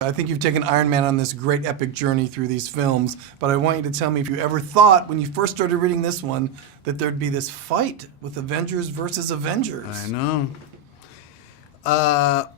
I think you've taken Iron Man on this great epic journey through these films, but I want you to tell me if you ever thought, when you first started reading this one, that there'd be this fight with Avengers versus Avengers. I know.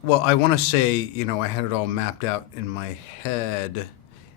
Well, I want to say, you know, I had it all mapped out in my head.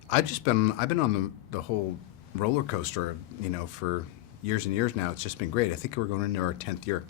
I've been on the whole roller coaster, you know, for years and years now. It's just been great. I think we're going into our 10th year.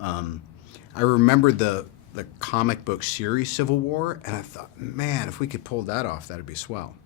I remember the comic book series Civil War, and I thought, man, if we could pull that off, that'd be swell.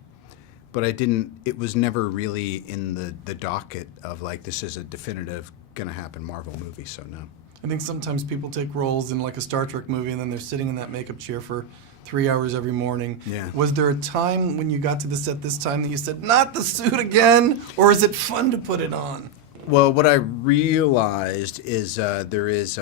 But I didn't. It was never really in the docket of like, this is a definitive gonna happen Marvel movie. So no. I think sometimes people take roles in like a Star Trek movie and then they're sitting in that makeup chair for 3 hours every morning. Yeah. Was there a time when you got to the set this time that you said, not the suit again? Or is it fun to put it on? Well, what I realized is there is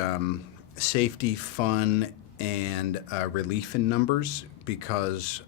safety, fun, and relief in numbers because,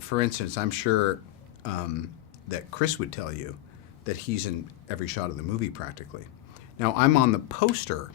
for instance, I'm sure that Chris would tell you that he's in every shot of the movie practically. Now, I'm on the poster,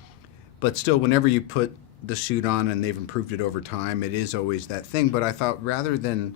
but still, whenever you put the suit on and they've improved it over time, it is always that thing. But I thought rather than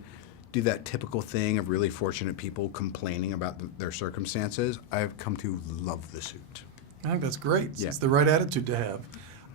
do that typical thing of really fortunate people complaining about their circumstances, I've come to love the suit. I think that's great. Yeah. It's the right attitude to have.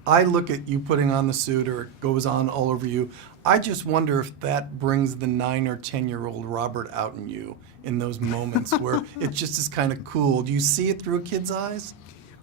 I look at you putting on the suit or it goes on all over you. I just wonder if that brings the 9 or 10-year-old Robert out in you in those moments where it just is kind of cool. Do you see it through a kid's eyes?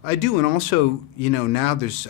I do, and also, you know, now there's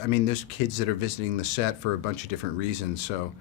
kids that are visiting the set for a bunch of different reasons. So,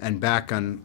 and back on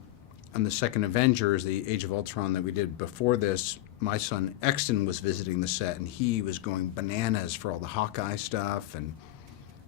the second Avengers, the Age of Ultron that we did before this, my son Exton was visiting the set, and he was going bananas for all the Hawkeye stuff, and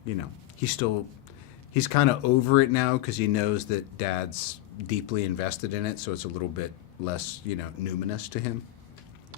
you know, he's kind of over it now because he knows that Dad's deeply invested in it, so it's a little bit less, you know, numinous to him.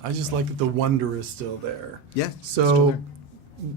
I just like that the wonder is still there. Yeah. So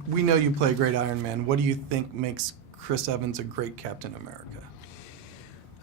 we know you play a great Iron Man. What do you think makes Chris Evans a great Captain America?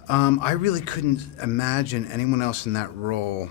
I really couldn't imagine anyone else in that role.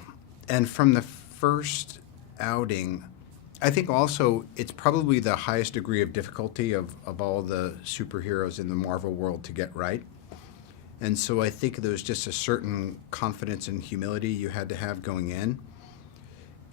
And from the first outing, I think also it's probably the highest degree of difficulty of all the superheroes in the Marvel world to get right. And so I think there's just a certain confidence and humility you had to have going in.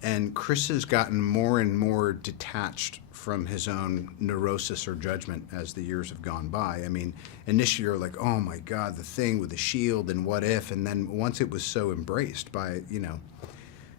And Chris has gotten more and more detached from his own neurosis or judgment as the years have gone by. I mean, initially you're like, oh my God, the thing with the shield and what if, and then once it was so embraced by, you know,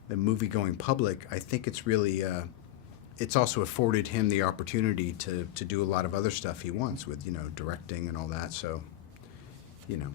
the movie going public, I think it's really, it's also afforded him the opportunity to do a lot of other stuff he wants with, you know, directing and all that. So, you know,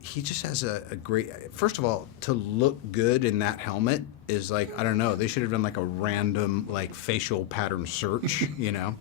he just has a great, first of all, to look good in that helmet is like, I don't know, they should have done like a random like facial pattern search, you know?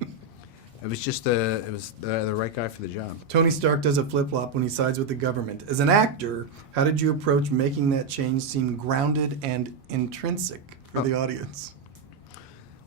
It was just the right guy for the job. Tony Stark does a flip-flop when he sides with the government. As an actor, how did you approach making that change seem grounded and intrinsic for the audience?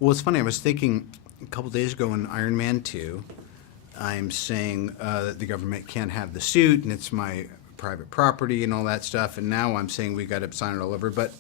Well, it's funny, I was thinking a couple days ago in Iron Man 2, I'm saying that the government can't have the suit and it's my private property and all that stuff, and now I'm saying we got to sign it all over. But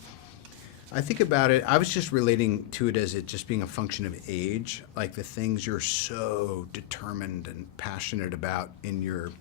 I think about it, I was just relating to it as it just being a function of age, like the things you're so determined and passionate about in your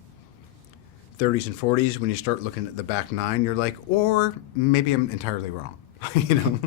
30s and 40s, when you start looking at the back 9, you're like, or maybe I'm entirely wrong, you know,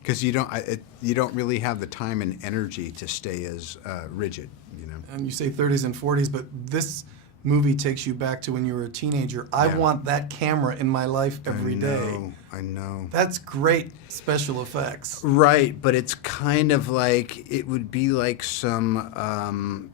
because you don't really have the time and energy to stay as rigid, you know. And you say 30s and 40s, but this movie takes you back to when you were a teenager. I want that camera in my life every day. I know. That's great special effects. Right, but it's kind of like, it would be like some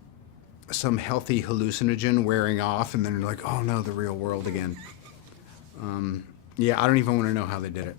healthy hallucinogen wearing off, and then you're like, oh no, the real world again. Yeah, I don't even want to know how they did it.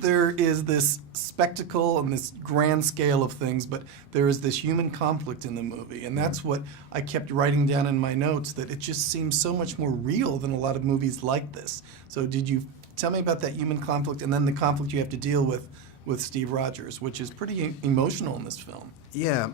There is this spectacle and this grand scale of things, but there is this human conflict in the movie, and that's what I kept writing down in my notes, that it just seems so much more real than a lot of movies like this. So did you tell me about that human conflict and then the conflict you have to deal with Steve Rogers, which is pretty emotional in this film? Yeah.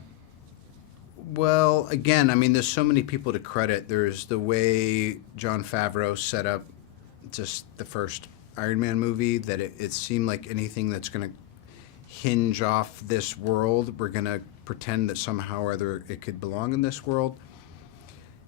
Well, again, I mean, there's so many people to credit. There's the way Jon Favreau set up just the first Iron Man movie, that it seemed like anything that's going to hinge off this world, we're going to pretend that somehow or other it could belong in this world.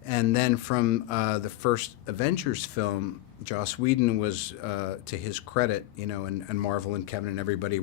And then from the first Avengers film, Joss Whedon was, to his credit, and Marvel and Kevin and everybody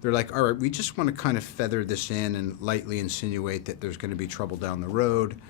they're like, all right, we just want to kind of feather this in and lightly insinuate that there's going to be trouble down the road.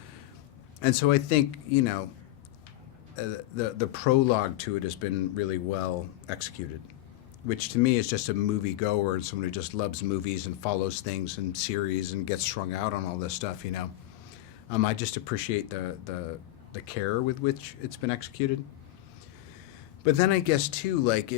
And so I think, the prologue to it has been really well executed, which to me is just a movie goer and someone who just loves movies and follows things and series and gets strung out on all this stuff, I just appreciate the care with which it's been executed. But then I guess too, like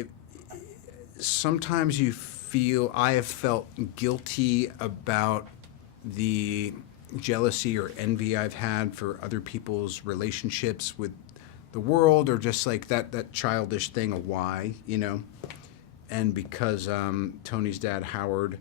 sometimes I have felt guilty about the jealousy or envy I've had for other people's relationships with the world, or just like that childish thing of why, and because Tony's dad Howard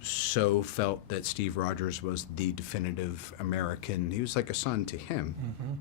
so felt that Steve Rogers was the definitive American. He was like a son to him. Mm-hmm.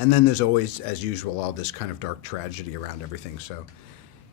And then there's always, as usual, all this kind of dark tragedy around everything. So,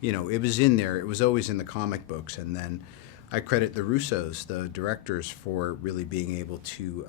it was in there. It was always in the comic books. And then I credit the Russos, the directors, for really being able to,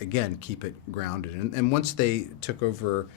again, keep it grounded. And once they took over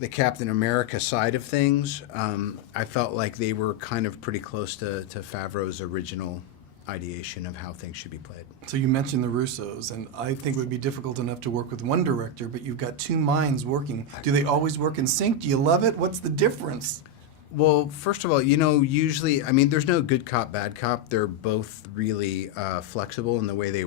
the Captain America side of things, I felt like they were kind of pretty close to Favreau's original ideation of how things should be played. So you mentioned the Russos, and I think it would be difficult enough to work with one director, but you've got two minds working. Do they always work in sync? Do you love it? What's the difference? Well, first of all, usually, there's no good cop, bad cop. They're both really flexible in the way they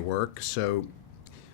work. So,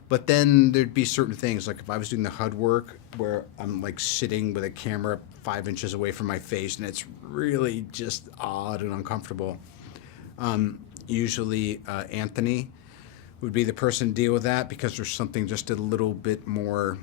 but then there'd be certain things, like if I was doing the HUD work where I'm like sitting with a camera 5 inches away from my face, and it's really just odd and uncomfortable. Usually Anthony would be the person to deal with that because there's something just a little bit more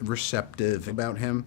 receptive about him.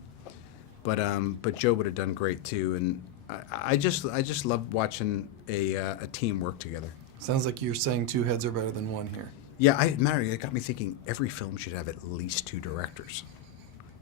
But Joe would have done great too, and I just love watching a team work together. Sounds like you're saying two heads are better than one here. Yeah, it got me thinking every film should have at least two directors,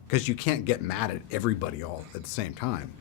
because you can't get mad at everybody all at the same time.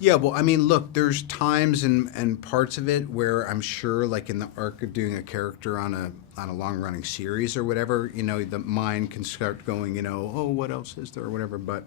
Yeah, well, look, there's times and parts of it where I'm sure, like in the arc of doing a character on a long-running series or whatever, the mind can start going, oh, what else is there or whatever. But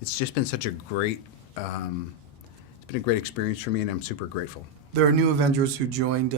it's just been such a great, it's been a great experience for me, and I'm super grateful. There are new Avengers who joined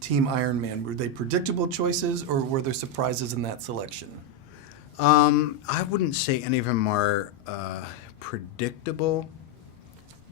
Team Iron Man. Were they predictable choices, or were there surprises in that selection? I wouldn't say any of them are predictable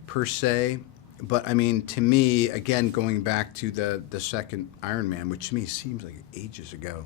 per se, but to me, again, going back to the second Iron Man, which to me seems like ages ago,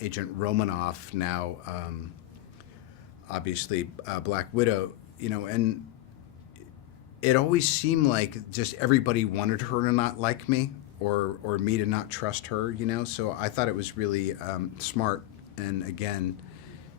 Agent Romanoff, now obviously Black Widow, and it always seemed like just everybody wanted her to not like me or me to not trust her, so I thought it was really smart. And again,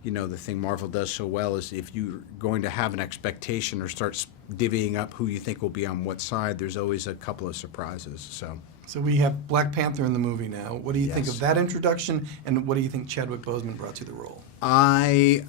the thing Marvel does so well is if you're going to have an expectation or start divvying up who you think will be on what side, there's always a couple of surprises. So we have Black Panther in the movie now. What do you think Yes. of that introduction, and what do you think Chadwick Boseman brought to the role? I,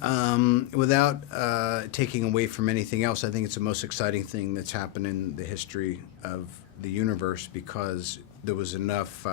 without taking away from anything else, I think it's the most exciting thing that's happened in the history of the universe, because there was enough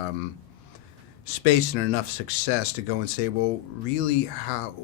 space and enough success to go and say, well, really, how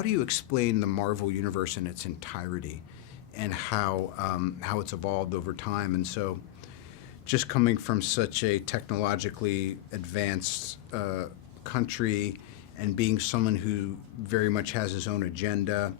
do you explain the Marvel universe in its entirety, and how it's evolved over time? And so, just coming from such a technologically advanced country, and being someone who very much has his own agenda,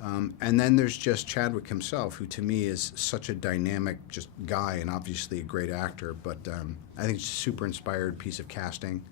and then there's just Chadwick himself, who to me is such a dynamic just guy, and obviously a great actor, but I think it's a super inspired piece of casting.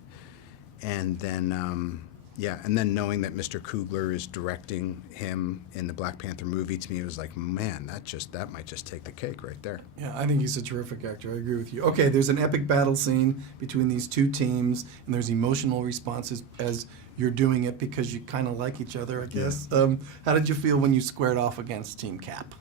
And then and then knowing that Mr. Coogler is directing him in the Black Panther movie, to me it was like, man, that might just take the cake right there. Yeah, I think he's a terrific actor. I agree with you. Okay, there's an epic battle scene between these two teams, and there's emotional responses as you're doing it because you kind of like each other, I guess. Yeah. How did you feel when you squared off against Team Cap?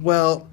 Well,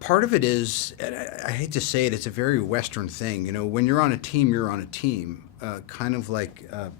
part of it is, and I hate to say it, it's a very Western thing. When you're on a team, you're on a team, kind of like a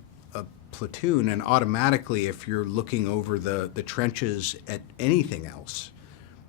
platoon, and automatically, if you're looking over the trenches at anything else,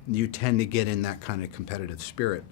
you tend to get in that kind of competitive spirit.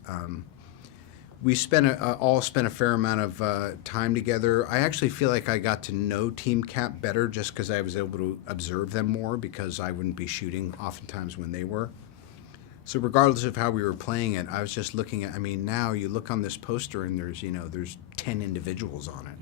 we all spent a fair amount of time together. I actually feel like I got to know Team Cap better just because I was able to observe them more because I wouldn't be shooting oftentimes when they were. So regardless of how we were playing it, I was just looking at, I mean, now you look on this poster and there's 10 individuals on it.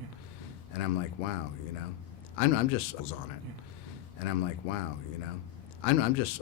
And I'm like, wow, I'm just on it. And I'm like, wow, I'm just